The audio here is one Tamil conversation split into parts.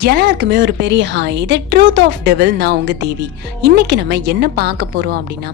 எல்லாருக்குமே ஒரு பெரிய ஹாய். இது ட்ரூத் ஆஃப் டெவில். நான் உங்கள் தேவி. இன்றைக்கி நம்ம என்ன பார்க்க போகிறோம் அப்படின்னா,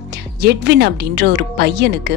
எட்வின் அப்படின்ற ஒரு பையனுக்கு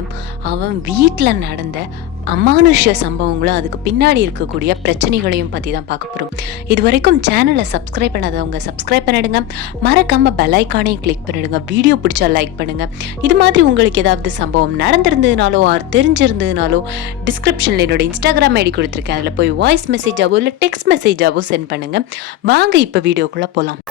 அவன் வீட்டில் நடந்த அமானுஷ்ய சம்பவங்களும் அதுக்கு பின்னாடி இருக்கக்கூடிய பிரச்சனைகளையும் பற்றி தான் பார்க்க போகிறோம். இது வரைக்கும் சேனலை சப்ஸ்கிரைப் பண்ணாதவங்க சப்ஸ்கிரைப் பண்ணிடுங்க, மறக்காமல் பெல் ஐக்கானையும் கிளிக் பண்ணிடுங்க, வீடியோ பிடிச்சா லைக் பண்ணுங்கள். இது மாதிரி உங்களுக்கு ஏதாவது சம்பவம் நடந்திருந்ததுனாலோ ஆர் தெரிஞ்சிருந்ததுனாலோ டிஸ்கிரிப்ஷனில் என்னோட இன்ஸ்டாகிராம் ஐடி கொடுத்துருக்கேன், அதில் போய் வாய்ஸ் மெசேஜாவோ இல்லை டெக்ஸ்ட் மெசேஜாவோ சென்ட் பண்ணுங்கள். வாங்க இப்போ வீடியோக்குள்ளே போகலாம்.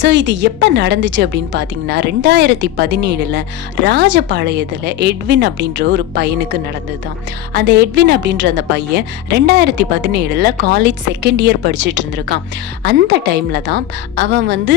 ஸோ இது எப்போ நடந்துச்சு அப்படின்னு பார்த்தீங்கன்னா 2017 ராஜபாளையத்தில் எட்வின் அப்படின்ற ஒரு பையனுக்கு நடந்தது தான். அந்த எட்வின் அப்படின்ற அந்த பையன் 2017 காலேஜ் செகண்ட் இயர் படிச்சுட்டு இருந்திருக்கான். அந்த டைமில் தான் அவன் வந்து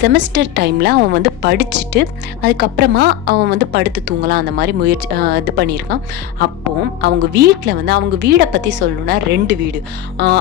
செமஸ்டர் டைமில் அவன் வந்து படிச்சுட்டு அதுக்கப்புறமா அவன் வந்து படுத்து தூங்கலாம் அந்த மாதிரி முயற்சி இது பண்ணியிருக்கான். அப்போது அவங்க வீட்டில் வந்து அவங்க வீடை பற்றி சொல்லணுன்னா 2 வீடு.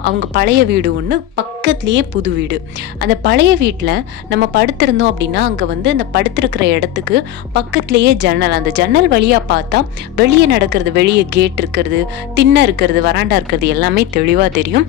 அவங்க பழைய வீடு ஒன்று, பக்கத்துலேயே புது வீடு. அந்த பழைய வீட்டில் நம்ம படுத்திருந்தோம் அப்படின்னா அங்கே வந்து அந்த படுத்திருக்கிற இடத்துக்கு பக்கத்துலேயே ஜன்னல். அந்த ஜன்னல் வழியாக பார்த்தா வெளியே நடக்கிறது, வெளியே கேட் இருக்கிறது, திண்ணை இருக்கிறது, வராண்டா இருக்கிறது எல்லாமே தெளிவாக தெரியும்.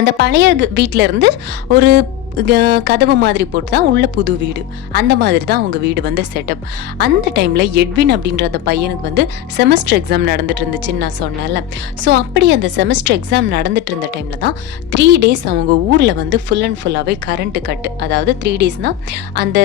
அந்த பழைய வீட்டில் இருந்து ஒரு கதவு மாதிரி போட்டு தான் உள்ள புது வீடு, அந்த மாதிரி தான் அவங்க வீடு வந்து செட்டப். அந்த டைமில் எட்வின் அப்படின்ற அந்த பையனுக்கு வந்து செமஸ்டர் எக்ஸாம் நடந்துட்டு இருந்துச்சுன்னு நான் சொன்னேன்ல. ஸோ அப்படி அந்த செமஸ்டர் எக்ஸாம் நடந்துட்டு இருந்த டைமில் தான் 3 days அவங்க ஊரில் வந்து ஃபுல் அண்ட் ஃபுல்லாகவே கரண்ட்டு கட்டு. அதாவது 3 daysனால் அந்த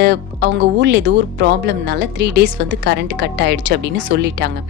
அவங்க ஊரில் ஏதோ ஒரு ப்ராப்ளம்னால 3 days வந்து கரண்ட் கட் ஆகிடுச்சு அப்படின்னு சொல்லிட்டாங்க.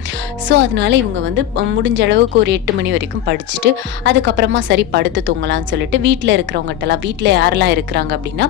ஸோ அதனால இவங்க வந்து முடிஞ்ச அளவுக்கு ஒரு 8 மணி வரைக்கும் படிச்சுட்டு அதுக்கப்புறமா சரி படுத்து தூங்கலான்னு சொல்லிட்டு வீட்டில் இருக்கிறவங்ககிட்டலாம், வீட்டில் யாரெல்லாம் இருக்கிறாங்க அப்படின்னா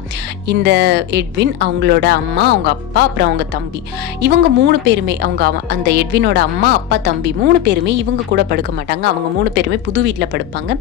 இந்த எட்வின், அவங்களோட அம்மா, அவங்க அப்பா, அப்புறம் அவங்க தம்பி, இவங்க 3 பேருமே, அவங்க அந்த எட்வினோட அம்மா, அப்பா, தம்பி 3 பேருமே இவங்க கூட படுக்க மாட்டாங்க. அவங்க 3 பேருமே புது வீட்டில் படுப்பாங்க.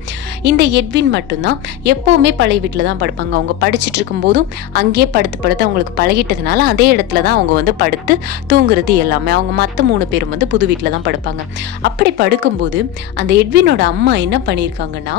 இந்த எட்வின் மட்டும்தான் எப்போவுமே பழைய வீட்டில் தான் படுப்பாங்க. அவங்க படிச்சுட்டு இருக்கும்போதும் அங்கேயே படுத்து அவங்களுக்கு பழகிட்டதுனால அதே இடத்துல தான் அவங்க வந்து படுத்து தூங்குறது எல்லாமே. அவங்க மற்ற 3 பேரும் வந்து புது வீட்டில் தான் படுப்பாங்க. அப்படி படுக்கும்போது அந்த எட்வினோட அம்மா என்ன பண்ணியிருக்காங்கன்னா,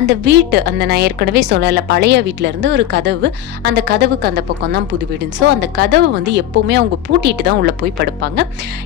அந்த வீட்டு அந்த நான் ஏற்கனவே சொல்லலை பழைய வீட்டில் இருந்து ஒரு கதவு, அந்த கதவுக்கு அந்த பக்கம் தான் புது வீடு. ஸோ அந்த கதவு வந்து எப்போவுமே அவங்க பூட்டிட்டு தான் உள்ளே போய் படுப்பாங்க.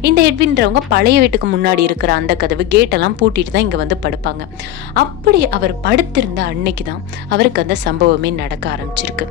இந்த எட்வின்றவங்க பழைய வீட்டுக்கு முன்னாடி இருக்கிற அந்த கதவு கேட்டெல்லாம் பூட்டிட்டு தான் இங்கே வந்து படுப்பாங்க. அப்படி அவர் படுத்திருந்த அன்னைக்கு தான் அவருக்கு அந்த சம்பவமே நடக்க ஆரம்பிச்சிருக்கு.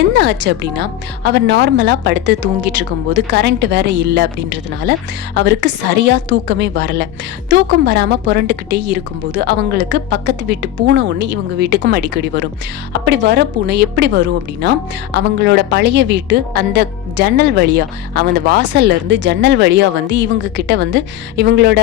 என்ன ஆச்சு அப்படின்னா, அவர் நார்மலாக படுத்து தூங்கிட்டு இருக்கும்போது கரண்ட் வேற இல்லை அப்படின்றதுனால அவருக்கு சரியாக தூக்கமே வரலை. தூக்கம் வராமல் புரண்டுக்கிட்டே இருக்கும்போது அவங்களுக்கு பக்கத்து வீட்டு பூனை ஒன்று இவங்க வீட்டுக்கும் அடிக்கடி வரும். அப்படி வர பூனை எப்படி வரும் அப்படின்னா, அவங்களோட பழைய வீட்டு அந்த ஜன்னல் வழியா, அந்த வாசல்ல இருந்து ஜன்னல் வழியா வந்து இவங்க கிட்ட வந்து இவங்களோட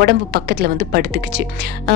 உடம்பு பக்கத்துல வந்து படுத்துக்குச்சு.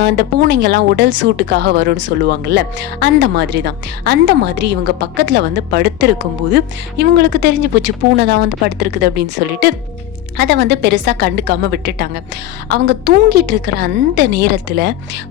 அந்த பூனைங்கெல்லாம் உடல் சூட்டுக்காக வரும்னு சொல்லுவாங்கல்ல, அந்த மாதிரி தான். அந்த மாதிரி இவங்க பக்கத்துல வந்து படுத்திருக்கும் போது இவங்களுக்கு தெரிஞ்சு போச்சு பூனை தான் வந்து படுத்திருக்குது அப்படின்னு சொல்லிட்டு அதை வந்து பெருசாக கண்டுக்காமல் விட்டுட்டாங்க. அவங்க தூங்கிட்டு இருக்கிற அந்த நேரத்தில்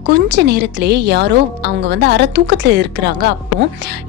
கொஞ்ச நேரத்திலேயே யாரோ, அவங்க வந்து அரை தூக்கத்தில் இருக்கிறாங்க, அப்போ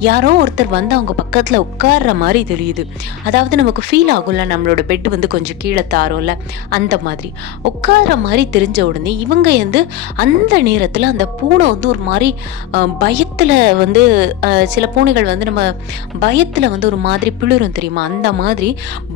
யாரோ ஒருத்தர் வந்து அவங்க பக்கத்தில் உட்கார்ற மாதிரி தெரியுது. அதாவது நமக்கு ஃபீல் ஆகும்ல, நம்மளோட பெட்டு வந்து கொஞ்சம் கீழே தாரோம்ல, அந்த மாதிரி உட்கார்ற மாதிரி தெரிஞ்ச உடனே இவங்க வந்து அந்த நேரத்தில் அந்த பூனை வந்து ஒரு மாதிரி பயத்தில் வந்து சில பூனைகள் வந்து நம்ம பயத்தில் வந்து ஒரு மாதிரி பிளிரும் தெரியுமா, அந்த மாதிரி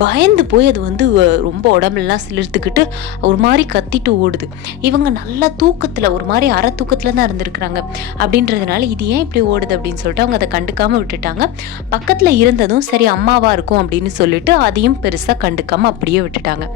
பயந்து போய் அது வந்து ரொம்ப உடம்புலாம் சிலிர்த்துக்கிட்டு ஒரு மாதிரி கத்திட்டு ஓடுது. இவங்க நல்லா தூக்கத்தில் ஒரு மாதிரி அரை தூக்கத்தில் தான் இருந்திருக்கிறாங்க. அப்படின்றதுனால இது ஏன் இப்படி ஓடுது அப்படின்னு சொல்லிட்டு அவங்க அதை கண்டுக்காமல் விட்டுட்டாங்க. பக்கத்தில் இருந்ததும் சரி அம்மாவாக இருக்கும் அப்படின்னு சொல்லிட்டு அதையும் பெருசாக கண்டுக்காமல் அப்படியே விட்டுட்டாங்க.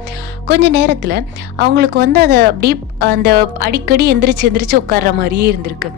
கொஞ்ச நேரத்தில் அவங்களுக்கு வந்து அதை அப்படி அந்த அடிக்கடி எந்திரிச்சு உட்கார்ற மாதிரியே இருந்திருக்கு.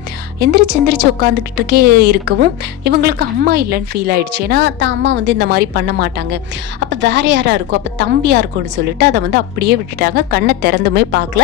எந்திரிச்சு உட்காந்துக்கிட்டே இருக்கவும் இவங்களுக்கு அம்மா இல்லைன்னு ஃபீல் ஆயிடுச்சு. ஏன்னா தான் அம்மா வந்து இந்த மாதிரி பண்ண மாட்டாங்க, அப்போ வேற யாரா இருக்கும், அப்போ தம்பியா இருக்கும்னு சொல்லிட்டு அதை வந்து அப்படியே விட்டுட்டாங்க. கண்ணை திறந்துமே பார்க்கல.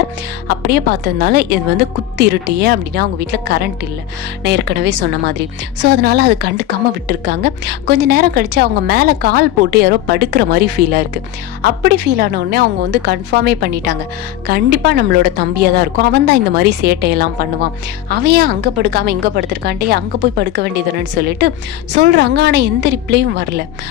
அப்படியே பார்த்ததுனால இது வந்து குத்தி இருட்டு. ஏன் அப்படின்னா அவங்க வீட்டில் கரண்ட் இல்லை, நான் ஏற்கனவே சொன்ன மாதிரி. ஸோ அதனால அது கண்டுக்காமல் விட்டுருக்காங்க. கொஞ்ச நேரம் கழிச்சு அவங்க மேலே கால் போட்டு யாரோ படுக்கிற மாதிரி ஃபீல் ஆயிருக்கு. அப்படி ஃபீல் ஆன உடனே அவங்க வந்து கன்ஃபார்மே பண்ணிட்டாங்க, கண்டிப்பாக நம்மளோட தம்பியாக தான் இருக்கும், அவன் தான் இந்த மாதிரி சேட்டையெல்லாம் பண்ணுவான், அவன் ஏன் அங்கே படுக்காமல் இங்கே படுத்திருக்கான்ட்டே அங்கே போய் படுக்க வேண்டியதுன்னு சொல்லிட்டு சொல்கிறாங்க. ஆனால் எந்த ரிப்ளையும் வரல.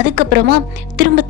அதுக்கப்புறமா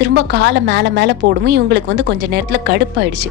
திரும்ப காலை மேலே போடுவோம். இவங்களுக்கு இவங்களுக்கு வந்து கொஞ்ச நேரத்தில் கடுப்பாயிடுச்சு.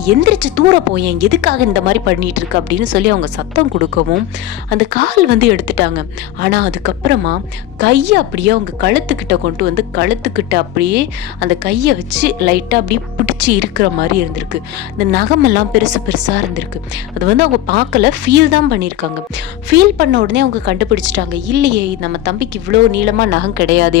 எந்திரிச்சு தூர போயேன், எதுக்காக இந்த மாதிரி பண்ணிட்டு இருக்கு அப்படின்னு சொல்லி அவங்க சத்தம் கொடுக்கவும் அந்த கால் வந்து எடுத்துட்டாங்க. ஆனால் அதுக்கப்புறமா கையை அப்படியே அவங்க கழுத்துக்கிட்ட கொண்டு வந்து கழுத்துக்கிட்ட அப்படியே அந்த கையை வச்சு லைட்டாக அப்படியே பிடிச்சி இருக்கிற மாதிரி இருந்திருக்கு. இந்த நகமெல்லாம் பெருசு பெருசாக இருந்திருக்கு. அது வந்து அவங்க பார்க்கல, ஃபீல் தான் பண்ணியிருக்காங்க. ஃபீல் பண்ண உடனே அவங்க கண்டுபிடிச்சிட்டாங்க, இல்லையே நம்ம தம்பிக்கு இவ்வளோ நீளமாக நகம் கிடையாது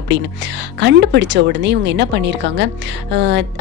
அப்படின்னு. கண்டுபிடிச்ச உடனே இவங்க என்ன பண்ணியிருக்காங்க,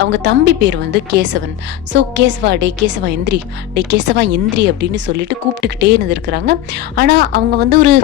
அவங்க தம்பி பேர் வந்து கேசவன். ஸோ கேசவா, டே கேசவா எந்திரி, டே கேசவா எந்திரி அப்படின்னு சொல்லிட்டு கூப்பிட்டுக்கிட்டே இருந்திருக்கிறாங்க. ஆனால் அவங்க வந்து ஒரு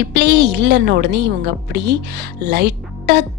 ரிப்ளையே இல்லைன்ன உடனே இவங்க அப்படி லைட்டாக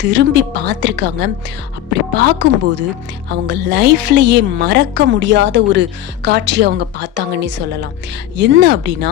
திரும்பி பார்த்துருக்காங்க. அப்படி பார்க்கும்போது அவங்க லைஃப்லையே மறக்க முடியாத ஒரு காட்சியை அவங்க பார்த்தாங்கன்னே சொல்லலாம். என்ன அப்படின்னா,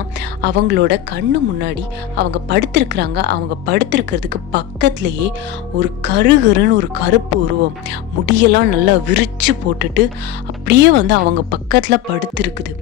அவங்களோட கண்ணு முன்னாடி அவங்க படுத்திருக்கிறாங்க. அவங்க படுத்திருக்கிறதுக்கு பக்கத்துலேயே ஒரு கருகருன்னு ஒரு கருப்பு உருவம், முடியெல்லாம் நல்லா விரிச்சு போட்டுட்டு அப்படியே வந்து அவங்க பக்கத்தில் படுத்திருக்குது.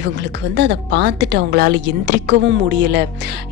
இவங்களுக்கு வந்து அதை பார்த்துட்டு அவங்களால எந்திரிக்கவும் முடியலை.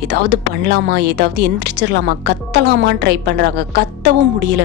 ஏதாவது பண்ணலாமா, ஏதாவது எந்திரிச்சிடலாமா, கத்தலாமான்னு ட்ரை பண்ணுறாங்க, கத்தவும் முடியல.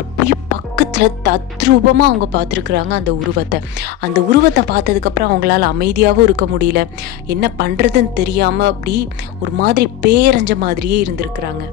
அப்படியே பக்கத்தில் தத்ரூபமாக அவங்க பார்த்துருக்குறாங்க அந்த உருவத்தை. அந்த உருவத்தை பார்த்ததுக்கப்புறம் அவங்களால அமைதியாகவும் இருக்க முடியல. என்ன பண்ணுறதுன்னு தெரியாமல் அப்படி ஒரு மாதிரி பேரஞ்ச மாதிரியே இருந்திருக்கிறாங்க.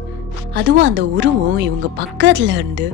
அதுவும் அந்த உருவம் இவங்க பக்கத்தில் இருந்து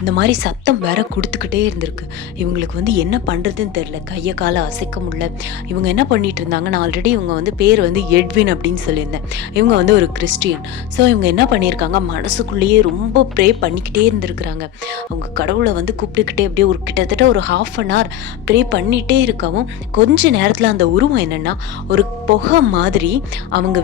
இந்த மாதிரி சத்தம் வேற கொடுத்துக்கிட்டே இருந்திருக்கு. இவங்களுக்கு வந்து என்ன பண்ணுறதுன்னு தெரியல, கையை காலை அசைக்க முடியல. இவங்க என்ன பண்ணிட்டு இருந்தாங்க, நான் ஆல்ரெடி இவங்க வந்து பேர் வந்து எட்வின் அப்படின்னு சொல்லியிருந்தேன். இவங்க வந்து ஒரு கிறிஸ்டியன். ஸோ இவங்க என்ன பண்ணியிருக்காங்க, மனசுக்குள்ளேயே ரொம்ப ப்ரே பண்ணிக்கிட்டே இருந்திருக்கிறாங்க. அவங்க கடவுளை வந்து கூப்பிட்டுக்கிட்டே அப்படியே ஒரு கிட்டத்தட்ட ஒரு 1/2 hour ப்ரே பண்ணிகிட்டே இருக்கவும் கொஞ்ச நேரத்தில் அந்த உருவம் என்னென்னா ஒரு புகை மாதிரி அவங்க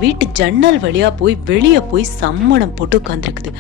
வீட்டு ஜன்னல் வழியாக போய் வெளியே போய் சம்மணம் போட்டு உட்காந்துருக்குது.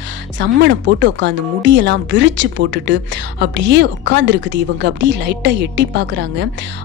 சம்மணம் போட்டு உட்காந்து முடியெல்லாம் விரிச்சு போட்டுட்டு அப்படியே உட்காந்துருக்குது. இவங்க அப்படியே லைட்டாக எட்டி பார்க்குறாங்க.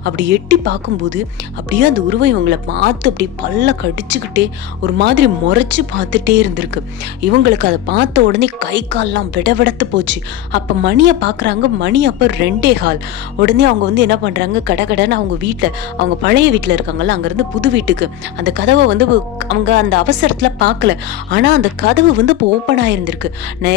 அப்படி எட்டி பார்க்கும்போது அப்படியே அந்த உருவம் இவங்களை பார்த்து அப்படியே பல்ல கடிச்சுக்கிட்டே ஒரு மாதிரி முறைச்சு பார்த்துட்டே இருந்திருக்கு. இவங்களுக்கு அதை பார்த்த உடனே கை கால்லாம் விடவிடத்து போச்சு. அப்போ மணியை பார்க்குறாங்க, மணி அப்போ 2:15. உடனே அவங்க வந்து என்ன பண்ணுறாங்க, கடகடன்னு அவங்க வீட்டில், அவங்க பழைய வீட்டில் இருக்காங்கல்ல, அங்கேருந்து புது வீட்டுக்கு அந்த கதவை வந்து அவங்க அந்த அவசரத்தில் பார்க்கல. ஆனால் அந்த கதவு வந்து இப்போ ஓப்பன் ஆகிருந்திருக்கு. நான்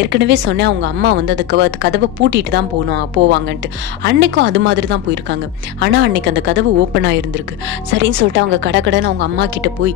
ஏற்கனவே சொன்னேன், அவங்க அம்மா வந்து அந்த கதவை பூட்டிட்டு தான் போவாங்கன்ட்டு. அன்னைக்கும் அது மாதிரி தான் போயிருக்காங்க. ஆனால் அன்னைக்கு அந்த கதவு ஓப்பன் ஆகிருந்திருக்கு. சரின்னு சொல்லிட்டு அவங்க கடகடன்னு அவங்க அம்மா கிட்ட போய்,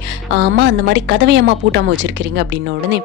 அம்மா அந்த மாதிரி கதவை அம்மா பூட்டாமல் வச்சிருக்கிறீங்க அப்படின்ன உடனே,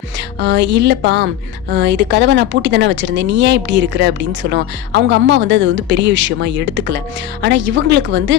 இல்லைப்பா இது கதவை நான் பூட்டி தானே வச்சுருந்தேன், நீ ஏன் இப்படி இருக்கிற அப்படின்னு சொல்லுவோம். அவங்க அம்மா வந்து அது வந்து பெரிய விஷயமா எடுத்துக்கல. ஆனால் இவங்களுக்கு வந்து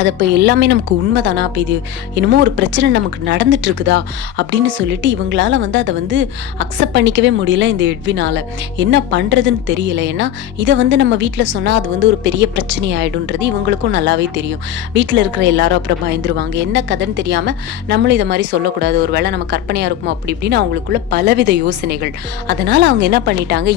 அது இப்போ எல்லாமே நமக்கு உண்மை தானா, அப்போ இது என்னமோ ஒரு பிரச்சனை நமக்கு நடந்துட்டு இருக்குதா அப்படின்னு சொல்லிட்டு இவங்களால வந்து அதை வந்து அக்செப்ட் பண்ணிக்கவே முடியல இந்த எட்வினால். என்ன பண்ணுறதுன்னு தெரியல. ஏன்னா இதை வந்து நம்ம வீட்டில் சொன்னால் அது வந்து ஒரு பெரிய பிரச்சனை ஆகிடுன்றது இவங்களுக்கும் நல்லாவே தெரியும். வீட்டில் இருக்கிற எல்லாரும் அப்புறம் பயந்துருவாங்க. என்ன கதைன்னு தெரியாமல் நம்மளும் இதை மாதிரி சொல்லக்கூடாது, ஒரு வேளை நம்ம கற்பனையாக இருக்குமோ அப்படி இப்படின்னு அவங்களுக்குள்ள பலவித யோசனைகள். அதனால் அவங்க என்ன பண்ணிட்டாங்க,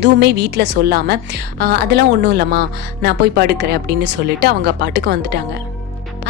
எதுவுமே வீட்டில் சொல்லாமல் அதெல்லாம் ஒன்றும் இல்லைம்மா நான் போய் படுக்கிறேன் அப்படின்னு சொல்லிட்டு அவங்க பாட்டுக்கு வந்துட்டாங்க.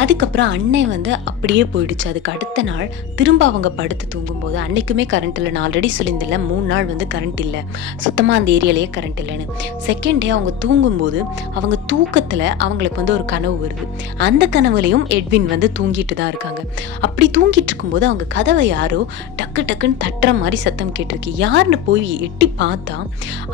அதுக்கப்புறம் அன்னை வந்து அப்படியே போயிடுச்சு. அதுக்கு அடுத்த நாள் திரும்ப அவங்க படுத்து தூங்கும்போது, அன்னைக்குமே கரண்ட் இல்லை. நான் ஆல்ரெடி சொல்லியிருந்தில்ல 3 நாள் வந்து கரண்ட் இல்லை, சுத்தமாக அந்த ஏரியாலேயே கரண்ட் இல்லைன்னு. செகண்ட் டே அவங்க தூங்கும்போது அவங்க தூக்கத்தில் அவங்களுக்கு வந்து ஒரு கனவு வருது. அந்த கனவுலையும் எட்வின் வந்து தூங்கிட்டு தான் இருக்காங்க. அப்படி தூங்கிட்டு இருக்கும்போது அவங்க கதவை யாரோ டக்கு டக்குன்னு தட்டுற மாதிரி சத்தம் கேட்டிருக்கு. யாருன்னு போய் எட்டி பார்த்தா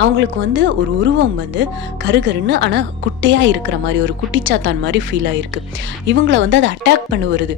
அவங்களுக்கு வந்து ஒரு உருவம் வந்து கருகருன்னு ஆனால் குட்டையாக இருக்கிற மாதிரி, ஒரு குட்டிச்சாத்தான் மாதிரி ஃபீல் ஆகிருக்கு. இவங்களை வந்து அதை அட்டாக் பண்ண வருது.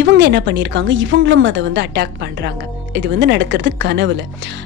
இவங்க என்ன பண்ணியிருக்காங்க, இவங்களும் அதை வந்து அட்டாக் பண்ணுறாங்க. இது வந்து நடக்கிறது கனவுல.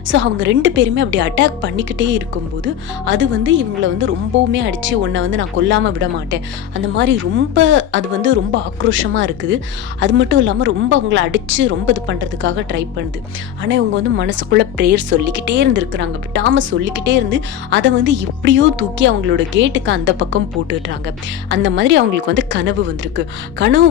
ஸோ அவங்க 2 பேருமே அப்படி அட்டாக் பண்ணிக்கிட்டே இருக்கும்போது அது வந்து இவங்களை வந்து ரொம்பவுமே அடித்து, உன்னை வந்து நான் கொல்லாமல் விட மாட்டேன் அந்த மாதிரி ரொம்ப அது வந்து ரொம்ப ஆக்ரோஷமாக இருக்குது. அது மட்டும் இல்லாமல் ரொம்ப அவங்கள அடித்து ரொம்ப இது பண்ணுறதுக்காக ட்ரை பண்ணுது. ஆனால் இவங்க வந்து மனசுக்குள்ளே ப்ரேயர் சொல்லிக்கிட்டே இருந்திருக்கிறாங்க, விடாமல் சொல்லிக்கிட்டே இருந்து அதை வந்து எப்படியோ தூக்கி அவங்களோட கேட்டுக்கு அந்த பக்கம் போட்டுடுறாங்க. அந்த மாதிரி அவங்களுக்கு வந்து கனவு வந்திருக்கு. கனவு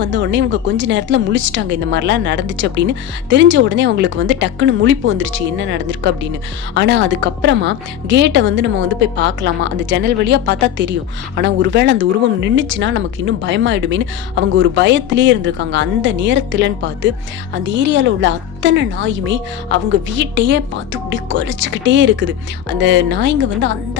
வந்த உடனே இவங்க கொஞ்ச நேரத்தில் முழிச்சிட்டாங்க. இந்த மாதிரிலாம் நடந்துச்சு அப்படின்னு தெரிஞ்ச உடனே அவங்களுக்கு வந்து டக்குன்னு முழிப்பு வந்துருச்சு, என்ன நடந்திருக்கு அப்படின்னு. ஆனால் அதுக்கப்புறமா கேட்டை வந்து நம்ம வந்து போய் பார்க்கலாமா, அந்த ஜன்னல் வழியாக பார்த்தா தெரியும், ஆனால் ஒருவேளை அந்த உருவம் நின்றுச்சுன்னா நமக்கு இன்னும் பயமாயிடுமேன்னு அவங்க ஒரு பயத்திலே இருந்திருக்காங்க. அந்த நேரத்தில்ன்னு பார்த்து அந்த ஏரியாவில் உள்ள அத்தனை நாயுமே அவங்க வீட்டையே பார்த்து இப்படி குலைச்சிக்கிட்டே இருக்குது. அந்த நாய்ங்க வந்து அந்த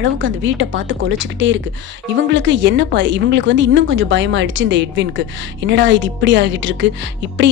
அளவுக்கு அந்த வீட்டை பார்த்து குலைச்சிக்கிட்டே இருக்கு. இவங்களுக்கு வந்து இன்னும் கொஞ்சம் பயமாயிடுச்சு இந்த எட்வினுக்கு. என்னடா இது இப்படி ஆகிட்டு இருக்கு, இப்படி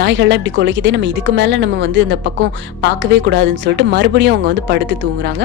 நாய்கள்லாம் இப்படி குலைக்குதே, நம்ம இதுக்கு மேலே நம்ம வந்து அந்த பக்கம் பார்க்கவே கூடாதுன்னு சொல்லிட்டு மறுபடியும் அவங்க வந்து படுத்து தூங்குறாங்க.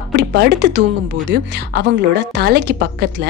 அப்படி படுத்து தூங்கும்போது அவங்களோட தலைக்கு பக்கத்தில்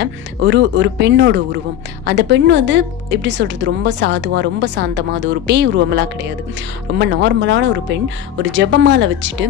ஒரு பெண்ணோட உருவம். அந்த பெண் வந்து எப்படி சொல்கிறது, ரொம்ப சாதுவாக ரொம்ப சாந்தமாக, அது ஒரு பேய் உருவமெல்லாம் கிடையாது, ரொம்ப நார்மலான ஒரு பெண். ஒரு ஜெபமாலை வச்சுட்டு,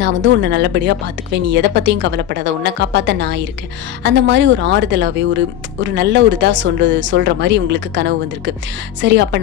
நான் வந்து உன்னை நல்லபடியாக பார்த்துக்குவேன், நீ எதை பற்றியும் கவலைப்படாத, உன்னை காப்பாற்ற நான் இருக்கேன், அந்த மாதிரி ஒரு ஆறுதலாகவே ஒரு நல்ல ஒரு இதாக சொல்கிற மாதிரி இவங்களுக்கு கனவு வந்திருக்கு. சரி, அப்போ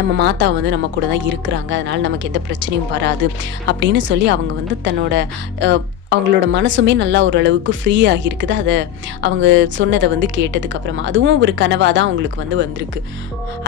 நம்ம மாதா வந்து நம்ம கூட தான் இருக்கிறாங்க, அதனால் நமக்கு எந்த பிரச்சனையும் வராது அப்படின்னு சொல்லி அவங்க வந்து தன்னோட அவங்களோட மனசுமே நல்லா ஓரளவுக்கு ஃப்ரீ ஆகியிருக்குது. அதை அவங்க சொன்னதை வந்து கேட்டதுக்கப்புறமா அதுவும் ஒரு கனவாக தான் அவங்களுக்கு வந்து வந்திருக்கு.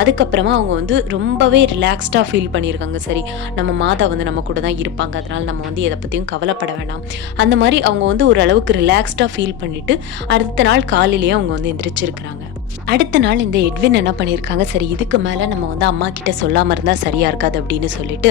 அதுக்கப்புறமா அவங்க வந்து ரொம்பவே ரிலாக்ஸ்டாக ஃபீல் பண்ணியிருக்காங்க. சரி, நம்ம மாதா வந்து நம்ம கூட தான் இருப்பாங்க, அதனால் நம்ம வந்து எதை பற்றியும் கவலைப்பட வேண்டாம், அந்த மாதிரி அவங்க வந்து ஓரளவுக்கு ரிலாக்ஸ்டாக ஃபீல் பண்ணிவிட்டு அடுத்த நாள் காலையிலேயே அவங்க வந்து எந்திரிச்சிருக்கிறாங்க. அடுத்த நாள் இந்த எட்வின் என்ன பண்ணியிருக்காங்க, சரி இதுக்கு மேலே நம்ம வந்து அம்மா கிட்ட சொல்லாமல் இருந்தால் சரியாக இருக்காது அப்படின்னு சொல்லிட்டு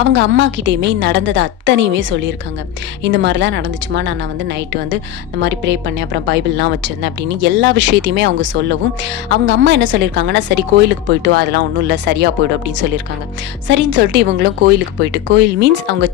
அவங்க அம்மா கிட்டேயுமே நடந்தது அத்தனையுமே சொல்லியிருக்காங்க. இந்த மாதிரிலாம் நடந்துச்சுமா, நான் வந்து நைட்டு வந்து இந்த மாதிரி ப்ரே பண்ணேன், அப்புறம் பைபிள்லாம் வச்சுருந்தேன் அப்படின்னு எல்லா விஷயத்தையுமே அவங்க சொல்லவும் அவங்க அம்மா என்ன சொல்லியிருக்காங்கன்னா, சரி கோயிலுக்கு போயிட்டு அதெல்லாம் ஒன்றும் இல்லை, சரியாக போய்டும் அப்படின்னு சொல்லியிருக்காங்க. சரின்னு சொல்லிட்டு இவங்களும் கோயிலுக்கு போயிட்டு, கோயில் மீன்ஸ் அவங்க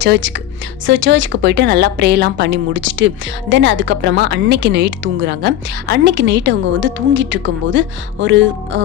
சர்ச்சுக்கு போயிட்டு நல்லா ப்ரேலாம் பண்ணி முடிச்சுட்டு தென் அதுக்கப்புறமா அன்னைக்கு நைட் தூங்குறாங்க. அன்னைக்கு நைட் அவங்க வந்து தூங்கிட்டு இருக்கும்போது ஒரு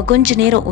கொஞ்ச நேரம்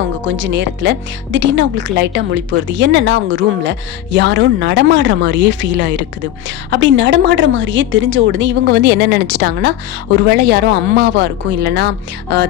அவங்க கொஞ்ச நேரத்தில் திடீர்னு அவங்களுக்கு லைட்டாக முழிப்பு வருது. என்னன்னா அவங்க ரூமில் யாரோ நடமாடுற மாதிரியே ஃபீல் ஆகிருக்குது. அப்படி நடமாடுற மாதிரியே தெரிஞ்ச உடனே இவங்க வந்து என்ன நினச்சிட்டாங்கன்னா, ஒருவேளை யாரோ அம்மாவாக இருக்கும், இல்லைனா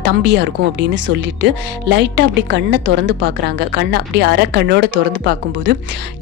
தம்பியாக இருக்கும் அப்படின்னு சொல்லிட்டு லைட்டாக அப்படி கண்ணை திறந்து பார்க்குறாங்க. கண்ணை அப்படியே அரை கண்ணோட திறந்து பார்க்கும்போது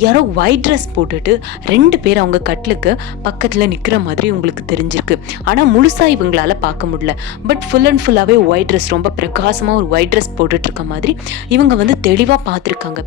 யாரோ ஒயிட் ட்ரெஸ் போட்டுட்டு 2 பேர் அவங்க கட்டிலுக்கு பக்கத்தில் நிற்கிற மாதிரி உங்களுக்கு தெரிஞ்சிருக்கு. ஆனால் முழுசாக இவங்களால பார்க்க முடியல. பட் ஃபுல் அண்ட் ஃபுல்லாகவே ஒயிட் ட்ரெஸ், ரொம்ப பிரகாசமாக ஒரு ஒயிட் ட்ரெஸ் போட்டுட்டு இருக்க மாதிரி இவங்க வந்து தெளிவாக பார்த்துருக்காங்க.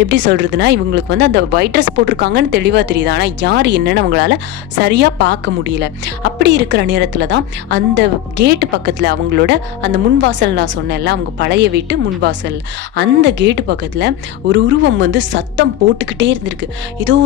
எப்படி சொல்கிறதுனா, இவங்களுக்கு வந்து அந்த ஒயிட் ட்ரெஸ் போட்டிருக்காங்கன்னு தெளிவாக தெரியுது, ஆனால் யார் என்னன்னு அவங்களால சரியாக பார்க்க முடியல. அப்படி இருக்கிற நேரத்தில் தான் அந்த கேட்டு பக்கத்தில் அவங்களோட அந்த முன்வாசல், நான் சொன்னேன்ல அவங்க பழைய வீட்டு முன்வாசல், அந்த கேட்டு பக்கத்தில் ஒரு உருவம் வந்து சத்தம் போட்டுக்கிட்டே இருந்திருக்கு. ஏதோ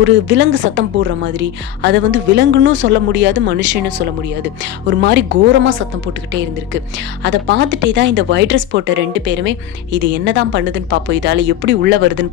ஒரு விலங்கு சத்தம் போடுற மாதிரி. அதை வந்து விலங்குன்னு சொல்ல முடியாது, மனுஷன்னு சொல்ல முடியாது, ஒரு மாதிரி கோரமாக சத்தம் போட்டுக்கிட்டே இருந்திருக்கு. அதை பார்த்துட்டே தான் இந்த ஒயிட் ட்ரெஸ் போட்ட 2 பேருமே இது என்னதான் பண்ணுதுன்னு பார்ப்போம், இதால் எப்படி உள்ளே வருதுன்னு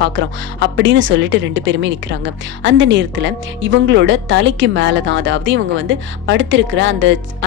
பார்க்குறோம் அப்படின்னு சொல்லிட்டு 2 பேருமே நிற்கிறாங்க. அந்த நேரத்தில் இவங்களோட தலைக்கு மேலே தான், அதாவது இவங்க வந்து படுத்திருக்கிற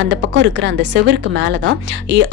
அந்த பக்கம் இருக்கிற அந்த செவருக்கு மேலே தான்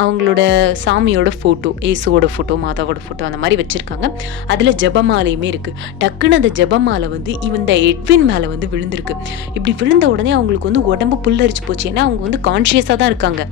அவங்களோட சாமியோட ஃபோட்டோ, இயேசுவோட ஃபோட்டோ, மாதாவோட ஃபோட்டோ அந்த மாதிரி வச்சுருக்காங்க. அதில் ஜெபமாலையுமே இருக்குது. டக்குன்னு அந்த ஜெபமாலை வந்து இந்த எட்வின் மேலே வந்து விழுந்திருக்கு. இப்படி விழுந்த உடனே அவங்களுக்கு வந்து உடம்பு புல்லரிச்சு போச்சு. ஏன்னா அவங்க வந்து கான்ஷியஸாக தான் இருக்காங்க,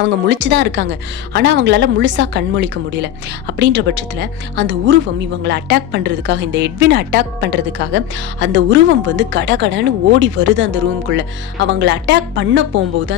அவங்க முழிச்சு தான் இருக்காங்க, ஆனால் அவங்களால முழுசாக கண்மொழிக்க முடியல. அப்படின்ற பட்சத்தில் அந்த உருவம் இவங்களை அட்டாக் பண்ணுறதுக்காக, இந்த எட்வினை அட்டாக் பண்ணுறதுக்காக அந்த உருவம் வந்து கடகடன்னு ஓடி வருது அந்த ரூம்குள்ளே. அவங்களை அட்டாக் பண்ண போகும்போது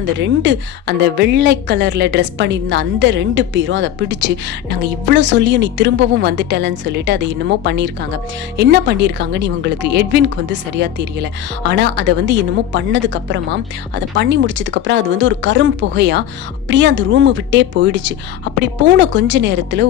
அந்த வெள்ளை கலரில் ட்ரெஸ் பண்ணியிருந்த அந்த 2 பேரும் அதை பிடிச்சி, நாங்கள் இவ்வளோ சொல்லியும் நீ திரும்பவும் வந்துட்டலன்னு சொல்லிட்டு அதை என்னமோ பண்ணியிருக்காங்க. என்ன பண்ணியிருக்காங்கன்னு இவங்களுக்கு எட்வினுக்கு வந்து சரியாக தெரியலை. ஆனால் அதை வந்து என்னமோ பண்ணதுக்கப்புறமா, அதை பண்ணி முடிச்சதுக்கப்புறம் அது வந்து ஒரு கரும் புகையாக அப்படியே அந்த ரூமை விட்டே போயிடுச்சு. அப்படி போன கொஞ்ச நேரத்தில்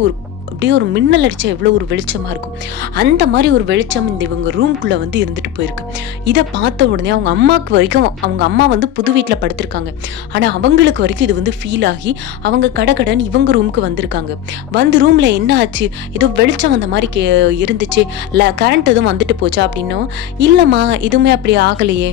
அப்படியே ஒரு மின்னல் அடிச்சா எவ்வளோ ஒரு வெளிச்சமாக இருக்கும், அந்த மாதிரி ஒரு வெளிச்சம் இந்த இவங்க ரூம்குள்ளே வந்து இருந்துட்டு போயிருக்கு. இதை பார்த்த உடனே அவங்க அம்மாவுக்கு வரைக்கும், அவங்க அம்மா வந்து புது வீட்டில் படுத்திருக்காங்க, ஆனால் அவங்களுக்கு வரைக்கும் இது வந்து ஃபீல் ஆகி அவங்க கடகடன் இவங்க ரூமுக்கு வந்திருக்காங்க. வந்து ரூமில் என்ன ஆச்சு, ஏதோ வெளிச்சம் வந்த மாதிரி இருந்துச்சு, இல்லை கரண்ட் எதுவும் வந்துட்டு போச்சா அப்படின்னும், இல்லைம்மா எதுவுமே அப்படி ஆகலையே,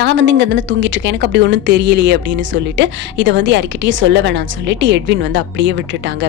நான் வந்து இங்கே தானே தூங்கிட்டு இருக்கேன், எனக்கு அப்படி ஒன்றும் தெரியலையே அப்படின்னு சொல்லிட்டு இதை வந்து யார்கிட்டயே சொல்ல வேணாம்னு சொல்லிட்டு எட்வின் வந்து அப்படியே விட்டுட்டாங்க.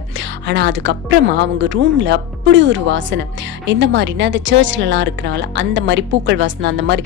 ஆனால் அதுக்கப்புறம் அவங்க ரூம்ல அப்படி ஒரு வாசனை, எந்த மாதிரினா அந்த சர்ச்லலாம் இருக்கிறனால அந்த மாதிரி பூக்கள் வாசனை, அந்த மாதிரி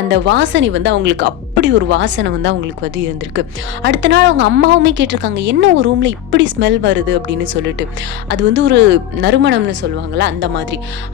அந்த வாசனை வந்து அவங்களுக்கு அப்படி ஒரு வாசனை வந்து அவங்களுக்கு வந்து இருந்திருக்கு. அடுத்த நாள் அவங்க அம்மாவுமே கேட்டிருக்காங்க, என்ன ஒரு ரூம்ல இப்படி ஸ்மெல் வருது அப்படின்னு சொல்லிட்டு. அது வந்து ஒரு நறுமணம்னு சொல்லுவாங்கள்ல,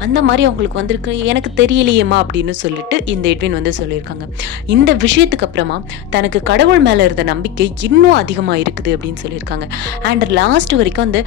அந்த மாதிரி அவங்களுக்கு வந்திருக்கு, எனக்கு தெரியலையேம்மா அப்படின்னு சொல்லிட்டு இந்த எட்வின் வந்து சொல்லியிருக்காங்க. இந்த விஷயத்துக்கு அப்புறமா தனக்கு கடவுள் மேல இருந்த நம்பிக்கை இன்னும் அதிகமாக இருக்குது அப்படின்னு சொல்லியிருக்காங்க. அண்ட் லாஸ்ட் வரைக்கும் அந்த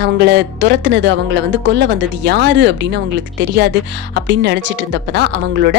அவங்கள துரத்துனது, அவங்கள வந்து கொல்ல வந்தது யாரு அப்படின்னு அவங்களுக்கு தெரியாது அப்படின்னு நினச்சிட்டு இருந்தப்ப தான் அவங்களோட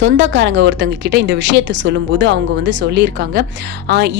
சொந்தக்காரங்க ஒருத்தங்க கிட்ட இந்த விஷயத்த சொல்லும்போது அவங்க வந்து சொல்லியிருக்காங்க,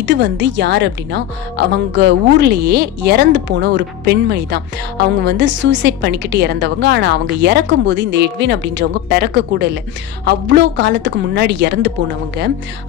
இது வந்து யார் அப்படின்னா அவங்க ஊர்லேயே இறந்து போன ஒரு பெண்மணி தான். அவங்க வந்து சூசைட் பண்ணிக்கிட்டு இறந்தவங்க. ஆனால் அவங்க இறக்கும்போது இந்த எட்வின் அப்படின்றவங்க பிறக்க கூட இல்லை. அவ்வளோ காலத்துக்கு முன்னாடி இறந்து போனவங்க.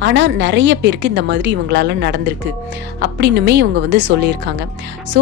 ஆனால் நிறைய பேருக்கு இந்த மாதிரி இவங்களால நடந்திருக்கு அப்படின்னுமே இவங்க வந்து சொல்லியிருக்காங்க. ஸோ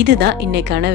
இதுதான் இன்னைக்கான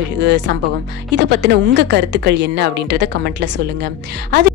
சம்பவம். இதை பற்றின உங்கள் கருத்துக்கள் என்ன அப்படின்றத கமெண்ட்ல சொல்லுங்கள். அது